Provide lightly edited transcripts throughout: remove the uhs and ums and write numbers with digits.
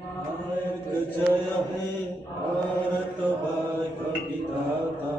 नायक जय हे भारत भाग्य विधाता,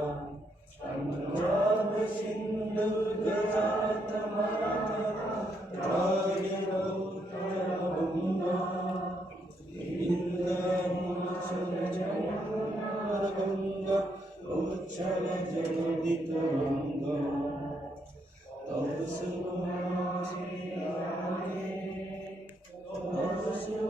पंजाब सिंधु गुजरात मराठा द्राविड़ गंगा, हिंद हिमाचल जमुना गंगा उच्चल जल